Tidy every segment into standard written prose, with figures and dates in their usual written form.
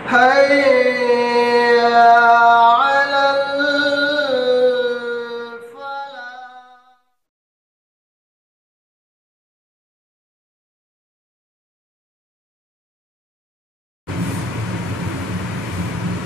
حي على الفلاح.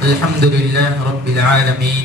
الحمد لله رب العالمين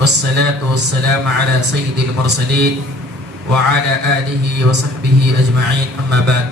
والصلاة والسلام على سيد المرسلين وعلى آله وصحبه أجمعين. أما بعد،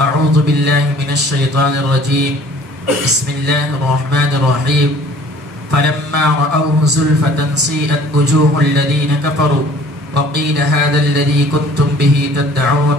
أعوذ بالله من الشيطان الرجيم. بسم الله الرحمن الرحيم. فلما رأوه زلفة سيئت وجوه الذين كفروا وقيل هذا الذي كنتم به تدعون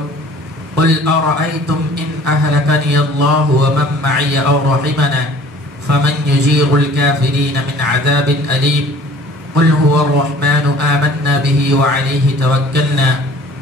قل أرأيتم إن أهلكني الله ومن معي أو رحمنا فمن يجير الكافرين من عذاب أليم. قل هو الرحمن آمنا به وعليه توكلنا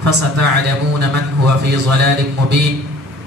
فستعلمون من هو في ضلال مبين.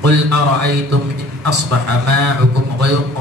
قل أرأيتم إن أصبح ماؤكم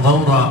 غورا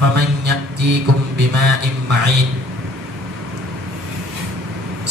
فمن يأتيكم بماء معين.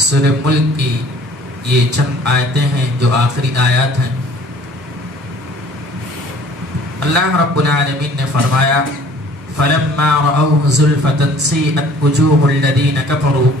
سورہ ملک کی یہ چند آیتیں ہیں جو آخری آیات ہیں. اللہ رب العالمین نے فرمایا فَلَمَّا رَأَوْهُ زُلْفَةً سِيئَتْ وُجُوهُ الَّذِينَ كَفَرُوا،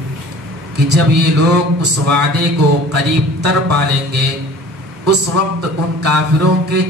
کہ جب یہ لوگ اس وعدے کو قریب تر پالیں گے اس وقت ان کافروں کے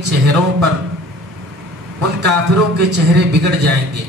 چہرے بگڑ جائیں گے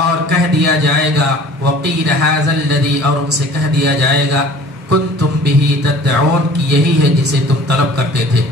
اور کہہ دیا جائے گا وَقِيلَ هَذَا الَّذِي، اور ان سے کہہ دیا جائے گا كُنْتُمْ بِهِ تَدْعُونَ، کہ یہی ہے جسے تم طلب کرتے تھے.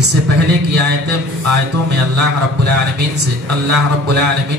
اس سے پہلے کی آیتوں میں اللہ رب العالمین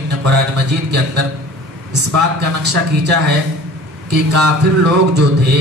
نے قرآن مجید کے اندر اس بات کا نقشہ کھینچا ہے کہ کافر لوگ جو تھے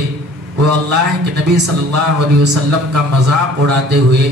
وہ اللہ کے نبی صلی اللہ علیہ وسلم کا مذاق اڑاتے ہوئے،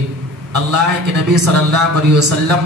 اللہ کے نبی صلی اللہ علیہ وسلم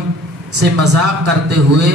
سے مذاق کرتے ہوئے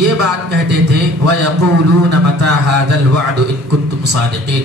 یہ بات کہتے تھے وَيَقُولُونَ مَتَى هَذَا الْوَعْدُ إِن كُنتُمْ صَادِقِينَ.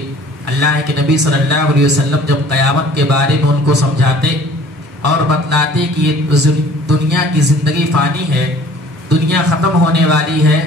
اللہ کے نبی صلی اللہ علیہ وسلم جب قیامت کے بارے میں ان کو سمجھاتے اور بتلاتے کہ یہ دنیا کی زندگی فانی ہے، دنیا ختم ہونے والی ہے،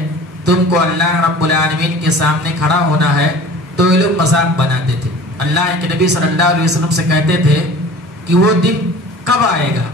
تم کو اللہ رب العالمین کے سامنے کھڑا ہونا ہے، تو یہ لوگ مذاق بناتے تھے. اللہ کے نبی صلی اللہ علیہ وسلم سے کہتے تھے کہ وہ دن کب آئے گا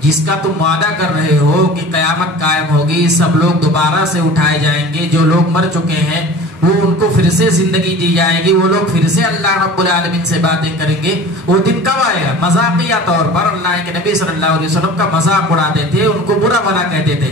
جس کا تم وعدہ کر رہے ہو کہ قیامت قائم ہوگی، سب لوگ دوبارہ سے اٹھائے جائیں گے، جو لوگ مر چکے ہیں وہ ان کو پھر سے زندگی دی جائے گی، وہ لوگ پھر سے اللہ رب العالمین سے باتیں کریں گے. وہ دن کب آئے گا؟ مذاقیہ طور پر اللہ کے نبی صلی اللہ علیہ وسلم کا مذاق اڑاتے تھے، ان کو برا بھلا کہتے تھے.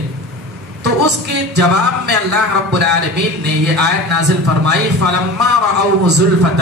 تو اس کے جواب میں اللہ رب العالمین نے یہ آیت نازل فرمائی فَلَمَّا رَأَوْهُ زُلْفَةً،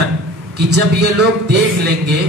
کہ جب یہ لوگ دیکھ لیں گے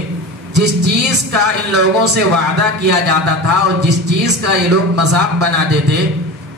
جس چیز کا ان لوگوں سے وعدہ کیا جاتا تھا اور جس چیز کا یہ لوگ مذاق بناتے تھے،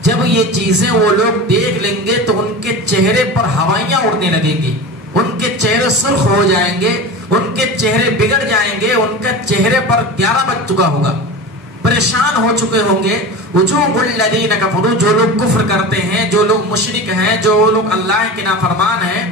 جب یہ چیزیں وہ لوگ دیکھ لیں گے تو ان کے چہرے پر ہوائیاں اڑنے لگیں گی، ان کے چہرے سرخ ہو جائیں گے، ان کے چہرے بگڑ جائیں گے، ان کے چہرے پر 11 بج چکا ہوگا، پریشان ہو چکے ہوں گے. وجوہ الذین کفروا، جو لوگ کفر کرتے ہیں، جو لوگ مشرک ہیں، جو لوگ اللہ کے نافرمان ہیں،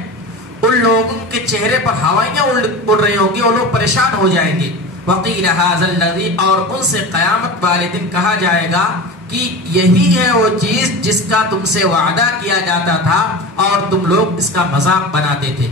ان لوگوں کے چہرے پر ہوائیاں اڑ رہی ہوں گی، وہ لوگ پریشان ہو جائیں گے. وقیل ھذا الذی، اور ان سے قیامت والے دن کہا جائے گا کہ یہی ہے وہ چیز جس کا تم سے وعدہ کیا جاتا تھا اور تم لوگ اس کا مذاق بناتے تھے.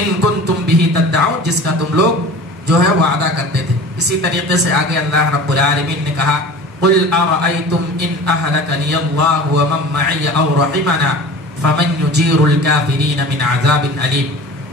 ان کنتم بہ تدعون، جس کا تم لوگ جو ہے وعدہ کرتے تھے. اسی طریقے سے آگے اللہ رب العالمین نے کہا قل ارأیتم ان اہلکنی اللہ ومن معی او رحمنا فمن یجیر الکافرین من عذاب علیم.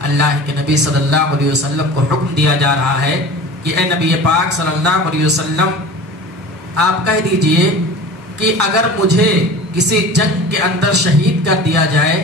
اللہ کے نبی صلی اللہ علیہ وسلم کو حکم دیا جا رہا ہے کہ اے نبی پاک صلی اللہ علیہ وسلم آپ کہہ دیجئے کہ اگر مجھے کسی جنگ کے اندر شہید کر دیا جائے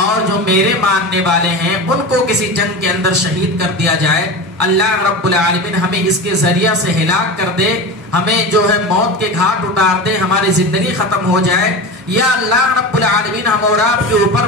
اور جو میرے ماننے والے ہیں ان کو کسی جنگ کے اندر شہید کر دیا جائے، اللہ رب العالمین ہمیں اس کے ذریعہ سے ہلاک کر دے، ہمیں جو ہے موت کے گھاٹ اتار دے، ہماری زندگی ختم ہو جائے، یا اللہ رب العالمین ہم اور آپ کے اوپر،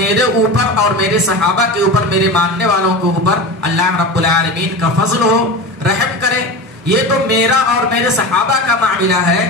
میرے اوپر اور میرے صحابہ کے اوپر، میرے ماننے والوں کے اوپر اللہ رب العالمین کا فضل ہو، رحم کرے. یہ تو میرا اور میرے صحابہ کا معاملہ ہے،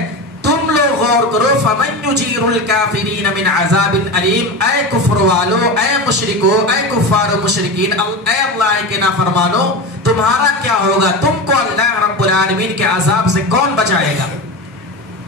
تم لوگ غور کرو. فمن یجیر الکافرین من عذاب علیم، اے کفر والو، اے مشرکو، اے کفار و مشرکین، اے اللہ کے نافرمانو، تمہارا کیا ہوگا؟ تم کو اللہ رب العالمین کے عذاب سے کون بچائے گا؟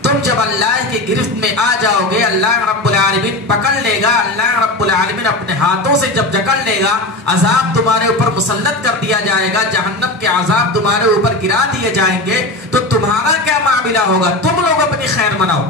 تم جب اللہ کی گرفت میں آ جاؤ گے، اللہ رب العالمین پکڑ لے گا، اللہ رب العالمین اپنے ہاتھوں سے جب جکڑ لے گا، عذاب تمہارے اوپر مسلط کر دیا جائے گا، جہنم کے عذاب تمہارے اوپر گرا دیے جائیں گے، تو تمہارا کیا معاملہ ہوگا؟ تم لوگ اپنی خیر مناؤ.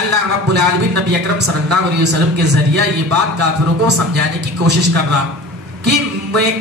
اللہ رب العالمین نبی اکرم صلی اللہ علیہ وسلم کے ذریعہ یہ بات کافروں کو سمجھانے کی کوشش کر رہا کہ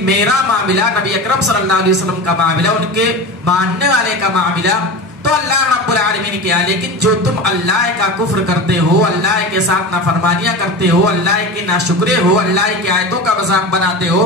میرا معاملہ، نبی اکرم صلی اللہ علیہ وسلم کا معاملہ، ان کے ماننے والے کا معاملہ تو اللہ رب العالمین کیا، لیکن جو تم اللہ کا کفر کرتے ہو، اللہ کے ساتھ نافرمانیاں کرتے ہو، اللہ کے ناشکرے ہو، اللہ کی آیتوں کا مذاق بناتے ہو،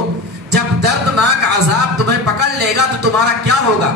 جب دردناک عذاب تمہیں پکڑ لے گا تو تمہارا کیا ہوگا؟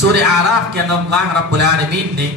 سورہ اعراف کے اندر اللہ رب العالمین نے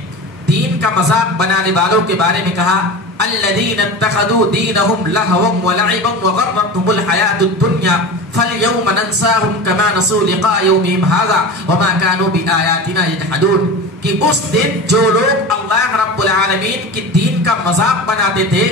دین کا مذاق بنانے والوں کے بارے میں کہا الذین اتخذوا دینہم لہوا ولعبا وغرتهم الحیاۃ الدنیا فالیوم ننساہم کما نسوا لقاء یومہم ھذا وما كانوا بآیاتنا یجحدون، کہ اس دن جو لوگ اللہ رب العالمین کی دین کا مذاق بناتے تھے،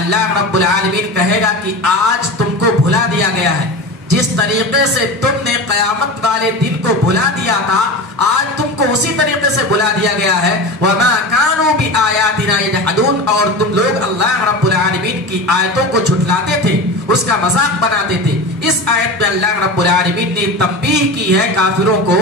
اللہ رب العالمین کہے گا کہ آج تم کو بھلا دیا گیا ہے، جس طریقے سے تم نے قیامت والے دن کو بھلا دیا تھا، آج تم کو اسی طریقے سے بھلا دیا گیا ہے۔ وَمَا كَانُوا بِآيَاتِنَا يَجْحَدُونَ، اور تم لوگ اللہ رب العالمین کی آیتوں کو جھٹلاتے تھے، اس کا مذاق بناتے تھے۔ اس آیت میں اللہ رب العالمین نے تنبیہ کی ہے کافروں کو،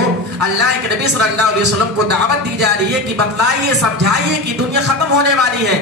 اللہ کے نبی صلی اللہ علیہ وسلم کو دعوت دی جا رہی ہے کہ بتلائیے، سمجھائیے کہ دنیا ختم ہونے والی ہے،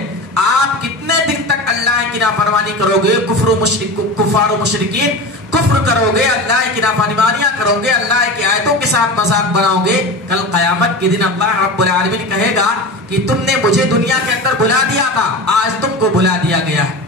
آپ کتنے دن تک اللہ کی نافرمانی کرو گے، کفار و مشرکین کفر کرو گے، اللہ کی نافرمانیاں کرو گے، اللہ کی آیتوں کے ساتھ مذاق بناؤ گے، کل قیامت کے دن اللہ رب العالمین کہے گا کہ تم نے مجھے دنیا کے اندر بھلا دیا تھا، آج تم کو بھلا دیا گیا ہے۔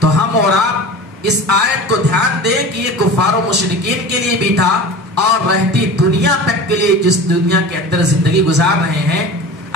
تو ہم اور آپ اس آیت کو دھیان دیں کہ یہ کفار و مشرکین کے لیے بھی تھا اور رہتی دنیا تک کے لیے، جس دنیا کے اندر زندگی گزار رہے ہیں،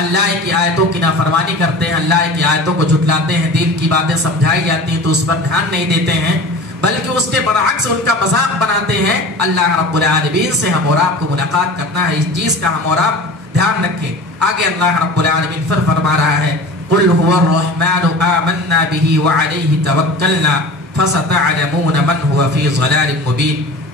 اللہ کی آیتوں کی نافرمانی کرتے ہیں، اللہ کی آیتوں کو جھٹلاتے ہیں، دین کی باتیں سمجھائی جاتی ہیں تو اس پر دھیان نہیں دیتے ہیں، بلکہ اس کے برعکس ان کا مذاق بناتے ہیں۔ اللہ رب العالمین سے ہم اور آپ کو ملاقات کرنا ہے، اس چیز کا ہم اور آپ دھیان رکھیں۔ آگے اللہ رب العالمین پھر فرما رہا ہے قل هو الرحمن آمنا به وعليه توکلنا فستعلمون من هو في ضلال مبین،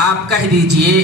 آپ کہہ دیجئے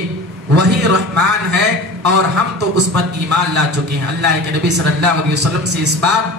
وہی رحمان ہے اور ہم تو اس پر ایمان لا چکے ہیں۔ اللہ کے نبی صلی اللہ علیہ وسلم سے اس بات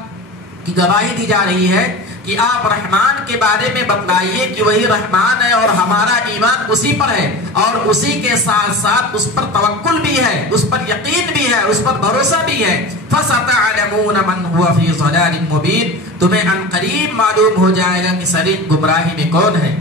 کی گواہی دی جا رہی ہے کہ آپ رحمان کے بارے میں بتلائیے کہ وہی رحمان ہے اور ہمارا ایمان اسی پر ہے، اور اسی کے ساتھ ساتھ اس پر توکل بھی ہے، اس پر یقین بھی ہے، اس پر بھروسہ بھی ہے۔ فَسَتَعْلَمُونَ مَنْ هُوَ فِي ضَلَالٍ مُبِينٍ، تمہیں عنقریب معلوم ہو جائے گا کہ صریح گمراہی میں کون ہے۔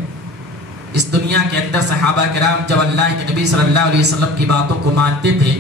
اس دنیا کے اندر صحابہ کرام جب اللہ کے نبی صلی اللہ علیہ وسلم کی باتوں کو مانتے تھے،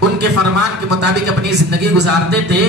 ان کے فرمان کے مطابق اپنی زندگی گزارتے تھے،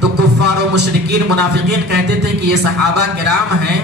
تو کفار و مشرکین منافقین کہتے تھے کہ یہ صحابہ کرام ہیں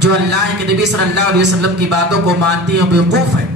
جو اللہ کے نبی صلی اللہ علیہ وسلم کی باتوں کو مانتی ہیں، بیوقوف ہیں،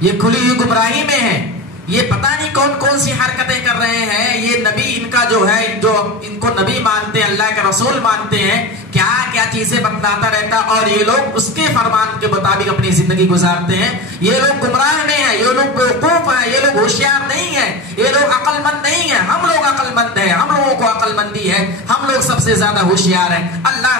یہ کھلی ہوئی گمراہی میں ہیں، یہ پتہ نہیں کون کون سی حرکتیں کر رہے ہیں، یہ نبی ان کا جو ہے، جو ان کو نبی مانتے ہیں، اللہ کے رسول مانتے ہیں، کیا کیا چیزیں بتلاتا رہتا، اور یہ لوگ اس کے فرمان کے مطابق اپنی زندگی گزارتے ہیں۔ یہ لوگ گمراہ میں ہیں، یہ لوگ بیوقوف ہیں، یہ لوگ ہوشیار نہیں ہیں، یہ لوگ عقل مند نہیں ہیں، ہم لوگ عقل مند ہیں، ہم لوگوں کو عقل مندی ہے، ہم لوگ سب سے زیادہ ہوشیار ہیں۔ اللہ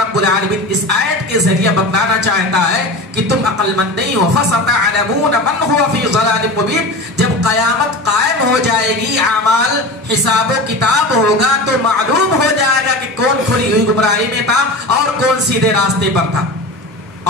رب العالمین اس آیت کے ذریعے بتلانا چاہتا ہے کہ تم عقل مند نہیں ہو۔ فَسَتَعْلَمُونَ مَنْ هُوَ فِي ضَلَالٍ مُبِينٍ، جب قیامت قائم ہو جائے گی، اعمال حساب و کتاب ہوگا تو معلوم ہو جائے گا کہ کون کھلی ہوئی گمراہی میں تھا اور کون سیدھے راستے پر تھا۔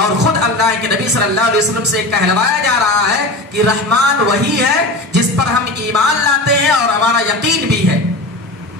اور خود اللہ کے نبی صلی اللہ علیہ وسلم سے کہلوایا جا رہا ہے کہ رحمان وہی ہے جس پر ہم ایمان لاتے ہیں اور ہمارا یقین بھی ہے،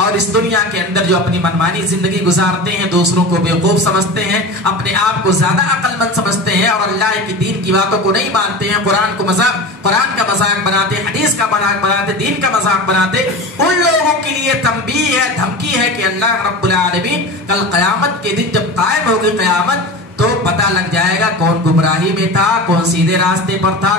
اور اس دنیا کے اندر جو اپنی منمانی زندگی گزارتے ہیں، دوسروں کو بیوقوف سمجھتے ہیں، اپنے آپ کو زیادہ عقل مند سمجھتے ہیں اور اللہ کی دین کی باتوں کو نہیں مانتے ہیں، قرآن کا مذاق بناتے، حدیث کا مذاق بناتے، دین کا مذاق بناتے، ان لوگوں کے لیے تنبیہ ہے، دھمکی ہے کہ اللہ رب العالمین کل قیامت کے دن جب قائم ہوگی قیامت تو پتہ لگ جائے گا کون گمراہی میں تھا، کون سیدھے راستے پر تھا،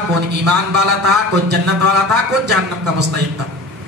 کون ایمان والا تھا، کون جنت والا تھا، کون جہنم کا مستحق تھا۔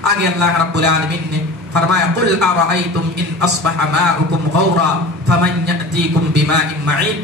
آگے اللہ رب العالمین نے فرمایا قل ارأیتم ان اصبح ماؤکم غورا فمن یأتیکم بماء معین،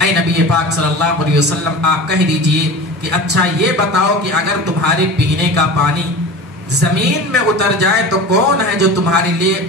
اے نبی پاک صلی اللہ علیہ وسلم آپ کہہ دیجئے کہ اچھا یہ بتاؤ کہ اگر تمہارے پینے کا پانی زمین میں اتر جائے تو کون ہے جو تمہارے لیے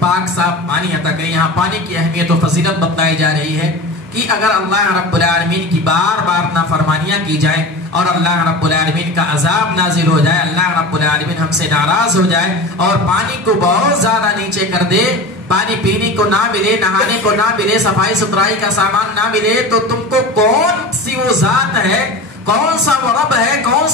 پاک صاف پانی عطا کرے۔ یہاں پانی کی اہمیت و فضیلت بتلائی جا رہی ہے کہ اگر اللہ رب العالمین کی بار بار نافرمانیاں کی جائے اور اللہ رب العالمین کا عذاب نازل ہو جائے، اللہ رب العالمین ہم سے ناراض ہو جائے اور پانی کو بہت زیادہ نیچے کر دے، پانی پینے کو نہ ملے، نہانے کو نہ ملے، صفائی ستھرائی کا سامان نہ ملے، تو تم کو کون سی وہ ذات ہے، کون سا وہ رب ہے، کون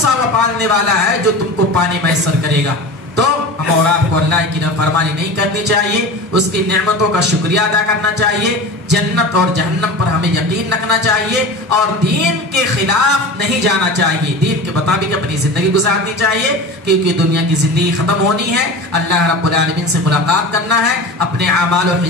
سا وہ پالنے والا ہے جو تم کو پانی میسر کرے گا؟ تو ہم اور باپ کو اللہ کی نافرمانی نہیں کرنی چاہیے، اس کی نعمتوں کا شکریہ ادا کرنا چاہیے، جنت اور جہنم پر ہمیں یقین رکھنا چاہیے، اور دین کے خلاف نہیں جانا چاہیے، دین کے مطابق اپنی زندگی گزارنی چاہیے، کیونکہ دنیا کی زندگی ختم ہونی ہے، اللہ رب العالمین سے ملاقات کرنا ہے، اپنے اعمال و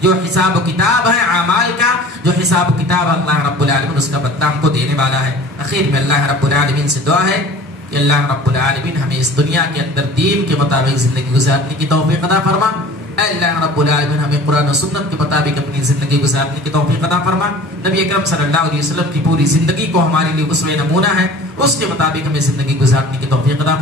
جو حساب و کتاب ہے اعمال کا، جو حساب و کتاب اللہ رب العالمین اس کا بدلہ ہم کو دینے والا ہے۔ اخیر میں اللہ رب العالمین سے دعا ہے کہ اللہ رب العالمین ہمیں اس دنیا کے اندر دین کے مطابق زندگی گزارنے کی توفیق عطا فرما۔ اے اللہ رب العالمین ہمیں قرآن و سنت کے مطابق اپنی زندگی گزارنے کی توفیق عطا فرما۔ نبی اکرم صلی اللہ علیہ وسلم کی پوری زندگی کو ہمارے لیے اسوہ نمونہ ہے، اس کے مطابق ہمیں زندگی گزارنے کی توفیق عطا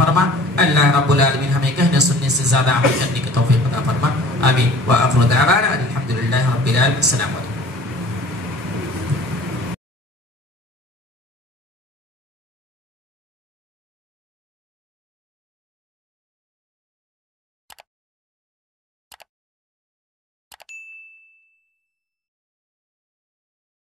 فرما۔ اللہ رب العالمین ہمیں کہنے سننے سے زیادہ عمل کرنے کی توفیق عطا فرما۔ آمین۔ وآخر دعوانا الحمدللہ رب العالمین۔ السلام علیکم۔